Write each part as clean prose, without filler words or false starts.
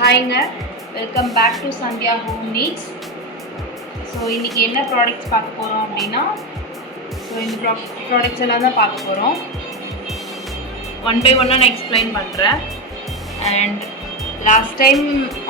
ஹாய்ங்க, welcome back to Sandhya home needs. So இன்றைக்கி என்ன products பார்க்க போகிறோம் அப்படின்னா, ஸோ இந்த ப்ராடக்ட்ஸ் எல்லாம் தான் பார்க்க போகிறோம். ஒன் பை ஒன்னாக நான் எக்ஸ்பிளைன் பண்ணுறேன். அண்ட் லாஸ்ட் டைம்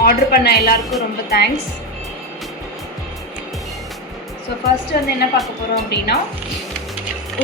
ஆர்டர் பண்ண எல்லாருக்கும் ரொம்ப தேங்க்ஸ். ஸோ ஃபர்ஸ்ட் வந்து என்ன பார்க்க போகிறோம் அப்படின்னா,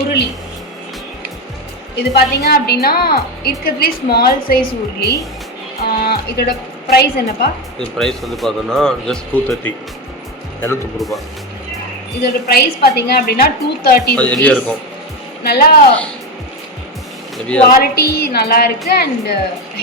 உருளி. இது பார்த்தீங்க அப்படின்னா இருக்கிறதுலே ஸ்மால் சைஸ் உருளி. இதோட ப்ரைஸ் என்னப்பா? இது ப்ரைஸ் வந்து பார்த்தோன்னா ஜஸ்ட் 230, 250 ரூபாய். இதோட ப்ரைஸ் பார்த்தீங்க அப்படின்னா 230 இருக்கும். நல்லா குவாலிட்டி நல்லா இருக்கு அண்ட்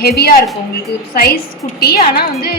ஹெவியாக இருக்கும். உங்களுக்கு சைஸ் குட்டி ஆனால் வந்து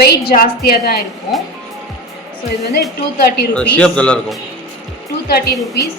வெயிட் ஜாஸ்தியாக தான் இருக்கும். ஸோ இது வந்து 230 rupees. நல்லா இருக்கும். 230 rupees.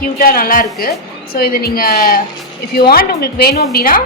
க்யூட்டாக நல்லா இருக்கு. ஸோ இது நீங்கள் இஃப் யூ வாண்ட், உங்களுக்கு வேணும் அப்படின்னா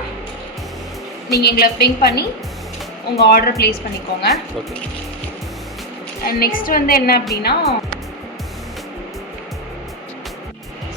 நீங்கள் எங்களை பிங்க் பண்ணி உங்கள் ஆர்டர் ப்ளேஸ் பண்ணிக்கோங்க. அண்ட் நெக்ஸ்ட் வந்து என்ன அப்படின்னா,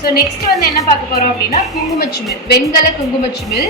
ஸோ நெக்ஸ்ட் வந்து என்ன பார்க்க போகிறோம் அப்படின்னா, குங்குமச்சிமிழ், வெண்கல குங்குமச்சிமிழ்.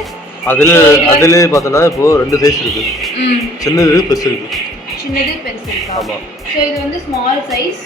அதிலே பார்த்தோன்னா இப்போ 2 சைஸ் இருக்கு. சின்னது பெருசு இருக்கு. சின்னது பெருசு இருக்கு. ஆமாம். ஸோ இது வந்து ஸ்மால் சைஸ்.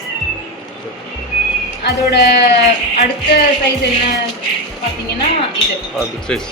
அதோட அடுத்த சைஸ் என்ன பார்த்தீங்கன்னா இது சைஸ்.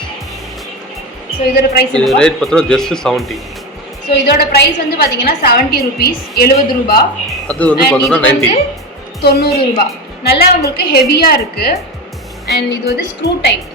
ஸோ இதோட ப்ரைஸ் இது ரேட் பார்த்தோன்னா ஜஸ்ட் 70. ஸோ இதோட ப்ரைஸ் வந்து பார்த்தீங்கன்னா 70 rupees, 70 ரூபாய். அது வந்து பார்த்தோன்னா 90 ரூபாய். நல்லா உங்களுக்கு ஹெவியாக இருக்கு. அண்ட் இது வந்து ஸ்க்ரூ டைப்.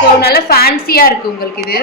ஸோ நல்லா ஃபேன்சியாக இருக்கு உங்களுக்கு இது.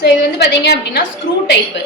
ஸோ இது வந்து பார்த்தீங்க அப்படின்னா ஸ்க்ரூ டைப்பு,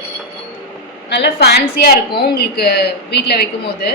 நல்லா ஃபேன்சியாக இருக்கும் உங்களுக்கு வீட்டில் வைக்கும் போது.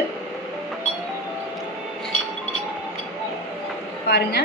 பாருங்க,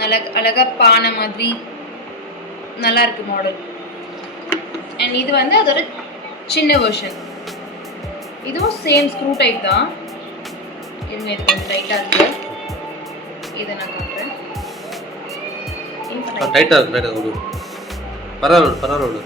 நல்லா அழகா பானை மாதிரி நல்லா இருக்கு மாடல். அண்ட் இது வந்து அதோட சின்ன வெர்ஷன். இதுவும் சேம் ஸ்க்ரூ டைப் தான். இருங்க, இது கொஞ்சம் டைட்டாக இருக்கு. இதை நான் காட்டுறேன். டைட்டா இருக்கு. பரவாயில்ல.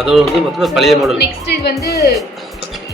அது வந்து மொத்தம் பழைய மாடல். நெக்ஸ்ட் இது வந்து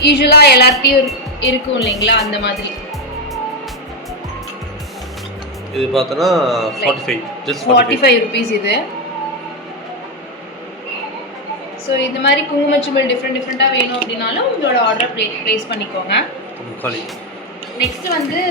யூசுவலா எல்லார்ட்டையும் இருக்கும் இல்லைங்களா, அந்த மாதிரி. இது பார்த்தோன்னா 45, just 45 rupees இது. ஸோ இந்த மாதிரி குங்குமச்சிமிழ் டிஃப்ரெண்ட்டாக வேணும் அப்படின்னாலும் உங்களோட ஆர்டர் ப்ளேஸ் பண்ணிக்கோங்க. நெக்ஸ்ட் வந்து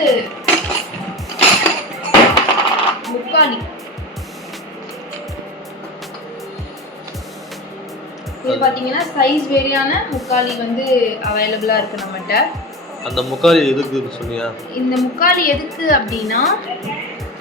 முக்காலி. இது பார்த்தீங்கன்னா சைஸ் வேரியான முக்காலி வந்து அவைலபிளாக இருக்குது நம்மகிட்ட. அந்த முக்காலி எதுக்கு சொன்னியா? இந்த முக்காலி எதுக்கு அப்படின்னா,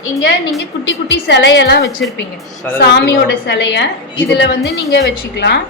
இங்கே நீங்கள் குட்டி குட்டி சிலையெல்லாம் வச்சுருப்பீங்க, சாமியோட சிலைய இதில் வந்து நீங்கள் வச்சுக்கலாம்.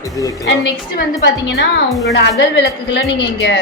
அண்ட் நெக்ஸ்ட் வந்து பார்த்தீங்கன்னா உங்களோட அகல் விளக்குகளை நீங்கள் இங்கே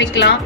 வைக்கலாம்.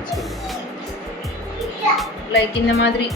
லைக் இந்த மாதிரி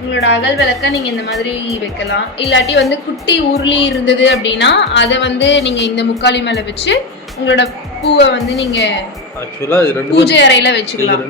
உங்களோட அகல் விளக்க நீங்கள் இந்த மாதிரி வைக்கலாம். இல்லாட்டி வந்து குட்டி உருளி இருந்தது அப்படின்னா அதை வந்து நீங்கள் இந்த முக்காலி மேலே வச்சு உங்களோட பூவை வந்து நீங்கள் பூஜை அறையில் வச்சுக்கலாம்.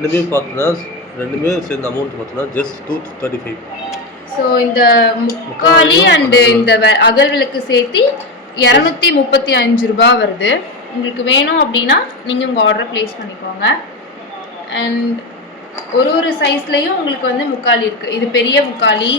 ரெண்டுமே சேர்ந்த அமௌண்ட் பார்த்தோன்னா ஜஸ்ட் 235. ஸோ இந்த முக்காலி அண்டு இந்த அகல் விளக்கு சேர்த்து 235 ரூபாய் வருது. உங்களுக்கு வேணும் அப்படின்னா நீங்கள் உங்கள் ஆர்டரை ப்ளேஸ் பண்ணிக்கோங்க. அண்ட் ஒரு சைஸ்லையும் உங்களுக்கு வந்து முக்காலி இருக்குது. இது பெரிய முக்காலி.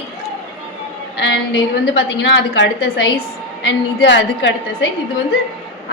அண்ட் இது வந்து பார்த்தீங்கன்னா அதுக்கு அடுத்த சைஸ். அண்ட் இது அதுக்கு அடுத்த சைஸ். இது வந்து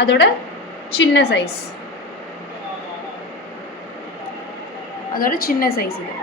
அதோட சின்ன சைஸ். இது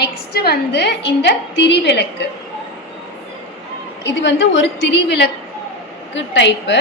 நெக்ஸ்ட் வந்து இந்த திரிவிளக்கு. இது வந்து ஒரு திரிவிளக்கு டைப்பு.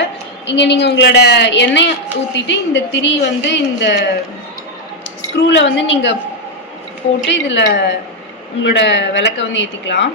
இங்கே நீங்கள் உங்களோட எண்ணெய் ஊற்றிட்டு இந்த திரி வந்து இந்த ஸ்க்ரூவில் வந்து நீங்கள் போட்டு இதில் உங்களோட விளக்கை வந்து ஏற்றிக்கலாம்.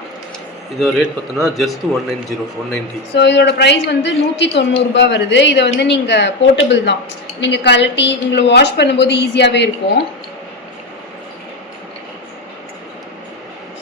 இதோட ரேட் பார்த்தோன்னா ஜஸ்ட் 190. ஸோ இதோட ப்ரைஸ் வந்து 190 ரூபாய் வருது. இதை வந்து நீங்கள் போர்ட்டபிள் தான், நீங்கள் கழட்டி உங்களை வாஷ் பண்ணும்போது ஈஸியாகவே இருக்கும்.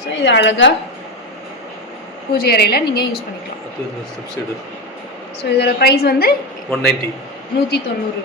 ஸோ இது அழகாக பூஜை அறையில் நீங்கள் யூஸ் பண்ணிக்கலாம். ஸோ இதோட ப்ரைஸ் வந்து 190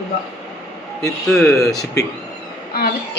ரூபாய் வித் ஷிப்பிங்.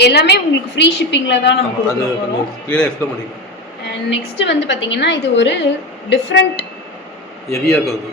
எல்லாமே உங்களுக்கு ஃப்ரீ ஷிப்பிங்கில் தான் நம்ம கொடுக்குறோம். அண்ட் நெக்ஸ்ட் வந்து பார்த்தீங்கன்னா இது ஒரு டிஃப்ரெண்ட் ஹெவியாக இருக்குது.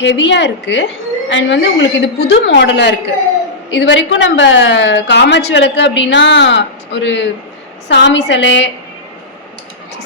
ஹெவியாக இருக்குது. அண்ட் வந்து உங்களுக்கு இது புது மாடலாக இருக்குது. இது வரைக்கும் நம்ம காமாட்சி விளக்கு அப்படின்னா ஒரு சாமி சிலை,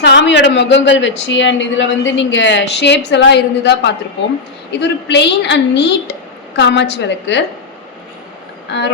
சாமியோட முகங்கள் வச்சு அண்ட் இதில் வந்து நீங்கள் ஷேப்ஸ் எல்லாம் இருந்து தான் பார்த்துருப்போம். இது ஒரு பிளெயின் அண்ட் நீட் காமாட்சி விளக்கு.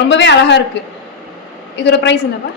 ரொம்பவே அழகாக இருக்குது. இதோட ப்ரைஸ் என்னப்பா?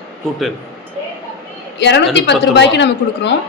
210 ரூபாய்க்கு நம்ம கொடுக்குறோம்.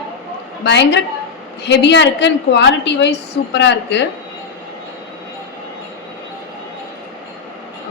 பயங்கர ஹெவியாக இருக்குது அண்ட் குவாலிட்டி வைஸ் சூப்பராக இருக்குது.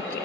ஓகே,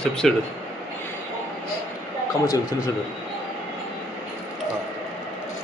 ஸ்டெப்ஸ் எடு, காமாட்சி சின்ன சைடு.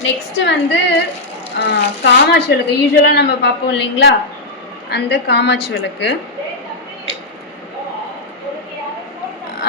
நெக்ஸ்ட் வந்து காமாட்சி விளக்கு யூஸ்வலாக நம்ம பார்ப்போம் இல்லைங்களா, அந்த காமாட்சி விளக்கு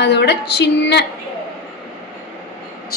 அதோட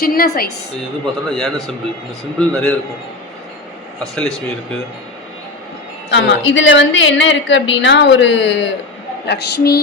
சின்ன சைஸ். இது பார்த்தோம்னா யானை சிம்பிள். இந்த சிம்பிள் நிறைய இருக்கும். அஷ்டலட்சுமி இருக்கு. ஆமா, இதுல வந்து என்ன இருக்கு அப்படின்னா ஒரு லக்ஷ்மி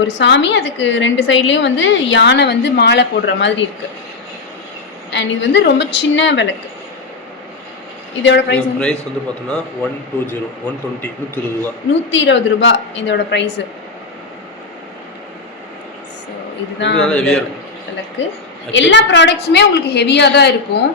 ஒரு சாமி, அதுக்கு 2 சைட்லயும் வந்து யானை வந்து மாலை போடுற மாதிரி இருக்கு. அண்ட் இது வந்து ரொம்ப சின்ன விளக்கு. இதோட பிரைஸ் வந்து பார்த்தோம்னா 120 ரூபாய். 120 ரூபாய் இதோட பிரைஸ். ஸோ இதுதான் விளக்கு. எல்லா ப்ராடக்ட்ஸுமே உங்களுக்கு ஹெவியா தான் இருக்கும்.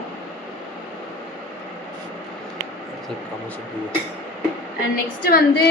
அண்ட் நெக்ஸ்ட் வந்து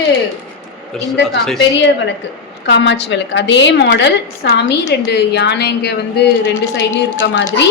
இந்த பெரிய விளக்கு காமாட்சி விளக்கு, அதே மாடல் சாமி 2 யானைங்க வந்து 2 சைட்லயும் இருக்க மாதிரி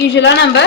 யூஸ்வலா நம்ம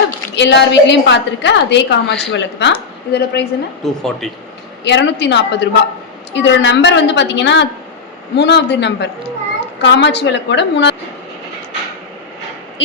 எல்லார் வீட்லயும் பார்த்துருக்க அதே காமாட்சி விளக்கு தான். இதோட பிரைஸ் என்ன? 240 ரூபாய். இதோட நம்பர் வந்து பாத்தீங்கன்னா 3வது நம்பர், காமாட்சி விளக்கோட 3வது.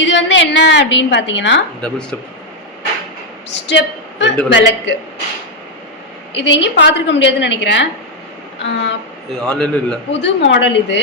இது வந்து என்ன அப்படின்னு பாத்தீங்கன்னா டபுள் ஸ்டெப் விளக்கு. இது எங்கேயும் பார்த்துருக்க முடியாதுன்னு நினைக்கிறேன். ஆன்லைன்ல இல்ல, புது மாடல் இது.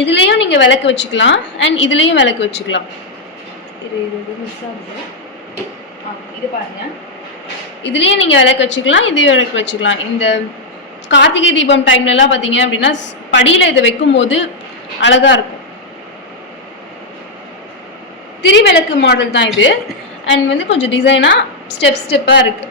இதுலயும் நீங்க விளக்கு வச்சுக்கலாம் அண்ட் இதுலயும் விளக்கு வச்சுக்கலாம். இது பாருங்க, இதுலயும் நீங்க விளக்கு வச்சுக்கலாம், இதையும் விளக்கு வச்சுக்கலாம். இந்த கார்த்திகை தீபம் டைம்ல எல்லாம் பாத்தீங்க அப்படின்னா படியில இதை வைக்கும் போது அழகா இருக்கும். திரிவிளக்கு மாடல் தான் இது. அண்ட் வந்து கொஞ்சம் டிசைனா ஸ்டெப்பா இருக்கு.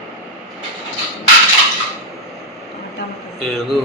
இது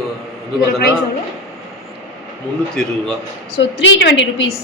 320 ரூபாய். So 320 rupees.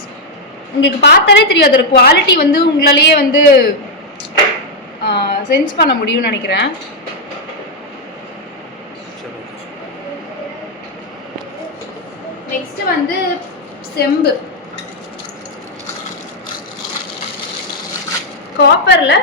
உங்களுக்கு பார்த்தாலே தெரியும் அதோட குவாலிட்டி வந்து உங்களாலேயே வந்து சென்ஸ் பண்ண முடியும்னு நினைக்கிறேன். நெக்ஸ்ட் வந்து செம்பு, காப்பர்ல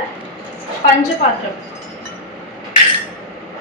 பஞ்ச பாத்திரம்.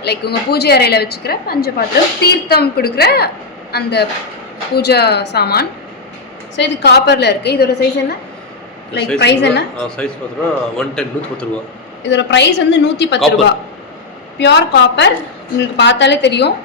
லைக் உங்க பூஜை அறையில வச்சுக்கிற பஞ்ச பாத்திரம், தீர்த்தம் கொடுக்குற அந்த பூஜா சாமான். ஸோ இது காப்பர்ல இருக்கு. இதோட சைஸ் என்ன? லைக் பிரைஸ் என்ன? சைஸ் பார்த்தா 110 ரூபாய். இதோட பிரைஸ் வந்து 110 ரூபாய். பியூர் காப்பர், உங்களுக்கு பார்த்தாலே தெரியும்.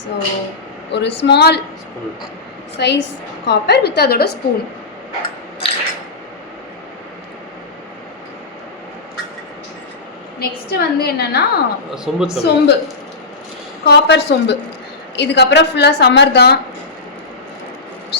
ஸோ ஒரு ஸ்மால் சைஸ் காப்பர் வித் அதோட ஸ்பூன். நெக்ஸ்ட் வந்து என்னன்னா சொம்பு, காப்பர் சொம்பு. இதுக்கப்புறம் ஃபுல்லா சம்மர் தான்.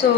ஸோ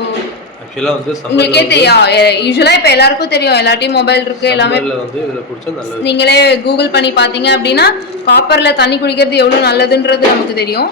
ஆக்சுவலா வந்து உங்களுக்கே தெரியும், யூஸ்வலா இப்போ எல்லாருக்கும் தெரியும், எல்லார்ட்டையும் மொபைல் இருக்கு, எல்லாமே வந்து இதுல குடிச்சா நல்லது. நீங்களே கூகுள் பண்ணி பார்த்தீங்க அப்படின்னா காப்பர்ல தண்ணி குடிக்கிறது எவ்வளவு நல்லதுன்றது நமக்கு தெரியும்.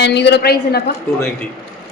அண்ட் இதோட பிரைஸ் என்னப்பா? 290.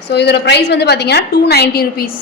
ஸோ இதோட பிரைஸ் வந்து பாத்தீங்கன்னா 290 rupees.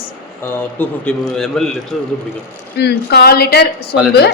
250 ml லிட்டர் வந்து பிடிக்கும். 1/4 லிட்டர் சொம்பு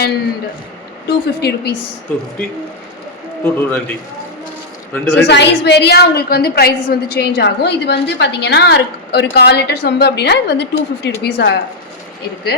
அண்ட் 250 rupees. 250 to 290. சைஸ் வேரியா உங்களுக்கு வந்து பிரைசஸ் வந்து சேஞ்ச் ஆகும். இது வந்து பாத்தீங்கன்னா ஒரு 1/4 லிட்டர் சொம்பு அப்படின்னா இது வந்து 250 rupees இருக்கு.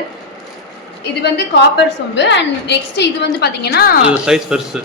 இது வந்து காப்பர் சொம்பு. அண்ட் நெக்ஸ்ட் இது வந்து பாத்தீங்கன்னா இது சைஸ் பெருசு,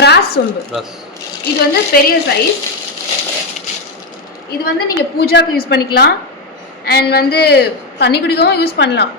பிராஸ் சொம்பு. இது வந்து பெரிய சைஸ். இது வந்து நீங்க பூஜாக்கு யூஸ் பண்ணிக்கலாம் அண்ட் வந்து தண்ணி குடிக்கவும் யூஸ் பண்ணலாம்.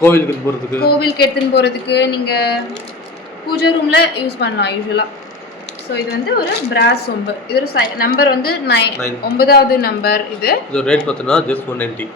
கோவிலுக்கு எடுத்துன்னு போறதுக்கு நீங்க பூஜை ரூம்ல யூஸ் பண்ணலாம் யூஸ்வலா. ஸோ இது வந்து ஒரு பிராஸ் சொம்பு. இது ஒரு நம்பர் வந்து 9வது நம்பர். இது ரேட் பார்த்தீங்கன்னா ஜஸ்ட் 190.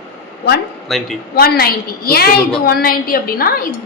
190. ஏன் இது 190 அப்படின்னா இது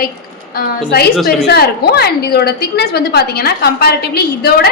லைக் சைஸ் பெருசா இருக்கும் அண்ட் இதோட திக்னஸ் வந்து பாத்தீங்கன்னா கம்பேரிட்டிவ்லி இதோட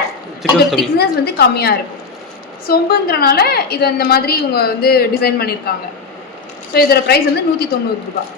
திக்னஸ் வந்து கம்மியா இருக்கும். சொம்புங்கிறனால இது அந்த மாதிரி இவங்க வந்து டிசைன் பண்ணியிருக்காங்க. ஸோ இதோட ப்ரைஸ் வந்து 190 ரூபாய்.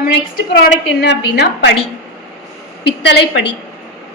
நம்ம நெக்ஸ்ட் ப்ராடக்ட் என்ன அப்படின்னா படி, பித்தளை படி.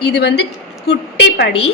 இது வந்து குட்டி படி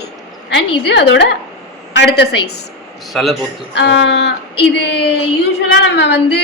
அண்ட் இது அதோட அடுத்த சைஸ். இது யூஸ்வலாக நம்ம வந்து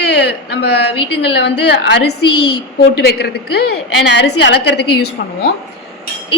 நம்ம வீட்டுங்களில் வந்து அரிசி போட்டு வைக்கிறதுக்கு அண்ட் அரிசி அளக்கிறதுக்கு யூஸ் பண்ணுவோம்.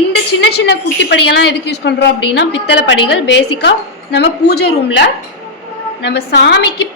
இந்த சின்ன சின்ன குட்டி படிகள்லாம் எதுக்கு யூஸ் பண்ணுறோம் அப்படின்னா பித்தளை படிகள் பேசிக்காக நம்ம பூஜை ரூமில் நம்ம சாமிக்கு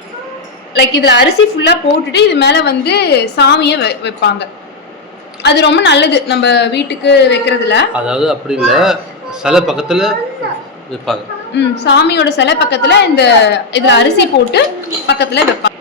லைக் இதில் அரிசி ஃபுல்லாக போட்டுட்டு இது மேலே வந்து சாமியை வைப்பாங்க. அது ரொம்ப நல்லது நம்ம வீட்டுக்கு வைக்கிறதுல. அதாவது அப்படி இல்லை, சிலை பக்கத்தில் வைப்பாங்க. சாமியோட சிலை பக்கத்தில் இதில் அரிசி போட்டு பக்கத்தில் வைப்பாங்க.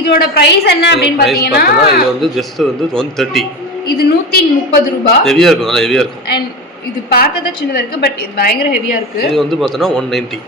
இதோட ப்ரைஸ் என்ன அப்படின்னு பார்த்தீங்கன்னா இது வந்து ஜஸ்ட் வந்து 130. இது 130 ரூபாய். ஹெவியாக இருக்கும், நல்லா ஹெவியாக இருக்கும். அண்ட் இது பார்க்கறத சின்னதாக இருக்குது, பட் இது பயங்கர ஹெவியாக இருக்குது. இது வந்து பார்த்தோன்னா 190.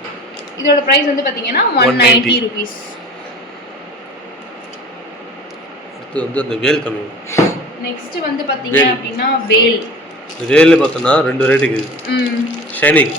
இதோட ப்ரைஸ் வந்து பார்த்தீங்கன்னா 190 rupees. அடுத்து வந்து அந்த வேல் கம்மி. நெக்ஸ்ட் வந்து பார்த்தீங்க அப்படின்னா வேல். வேல் பார்த்தோன்னா 2 ரேட் இருக்குது. ஷைனிங்,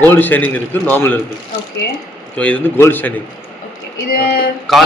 கோல்டு ஷைனிங் இருக்குது, நார்மல் இருக்குது. ஓகே ஓகே, இது வந்து கோல்டு ஷைனிங். ஓகே, இது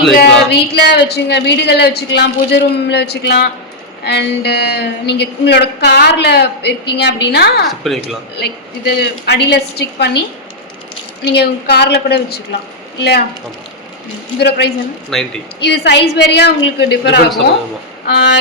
நீங்க வீட்ல வச்சுங்க, வீடுகளில் வச்சுக்கலாம், பூஜை ரூம்ல வச்சுக்கலாம். அண்ட் நீங்க உங்களோட கார்ல இருக்கீங்க அப்படின்னா ஸ்டிக் பண்ணி வைக்கலாம். லைக் இது அடியில ஸ்டிக் பண்ணி நீங்க கார்ல கூட வச்சுக்கலாம் இல்லையா? இதோட பிரைஸ் என்ன? 90. இது சைஸ் வேரியா உங்களுக்கு டிஃபர் ஆகும்.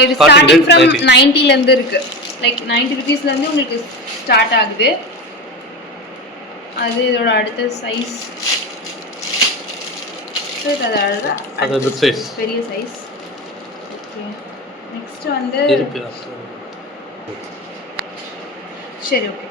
இது ஸ்டார்டிங் ஃப்ரம் 90 ல இருந்து இருக்கு. லைக் 90 rupeesல இருந்து உங்களுக்கு ஸ்டார்ட் ஆகுது. அது இதோட அடுத்த சைஸ் அது பிக் சைஸ், பெரிய சைஸ். ஓகே, நெக்ஸ்ட் வந்து இருக்கு. சரி, ஓகே.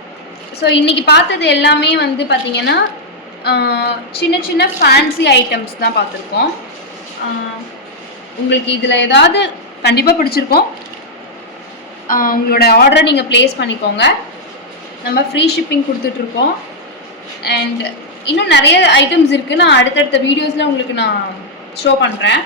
ஸோ இன்னைக்கு பார்த்தது எல்லாமே வந்து பார்த்தீங்கன்னா சின்ன சின்ன ஃபேன்சி ஐட்டம்ஸ் தான் பார்த்துருக்கோம். உங்களுக்கு இதில் ஏதாவது கண்டிப்பாக பிடிச்சிருக்கோம். உங்களோட ஆர்டரை நீங்கள் ப்ளேஸ் பண்ணிக்கோங்க. நம்ம ஃப்ரீ ஷிப்பிங் கொடுத்துட்ருக்கோம். அண்ட் இன்னும் நிறைய ஐட்டம்ஸ் இருக்குது. நான் அடுத்தடுத்த வீடியோஸில் உங்களுக்கு நான் ஷோ பண்ணுறேன்.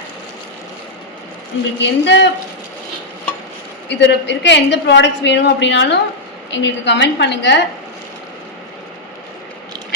உங்களுக்கு எந்த இதில் இருக்க எந்த ப்ராடக்ட்ஸ் வேணும் அப்படின்னாலும் எங்களுக்கு கமெண்ட் பண்ணுங்கள்.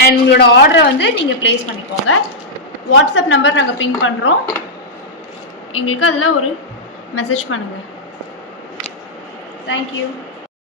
அண்ட் உங்களோட ஆர்டரை வந்து நீங்கள் ப்ளேஸ் பண்ணிக்கோங்க. வாட்ஸ்அப் நம்பர் நாங்கள் பிங் பண்ணுறோம். எங்களுக்கு அதில் ஒரு மெசேஜ் பண்ணுங்கள். தேங்க்யூ.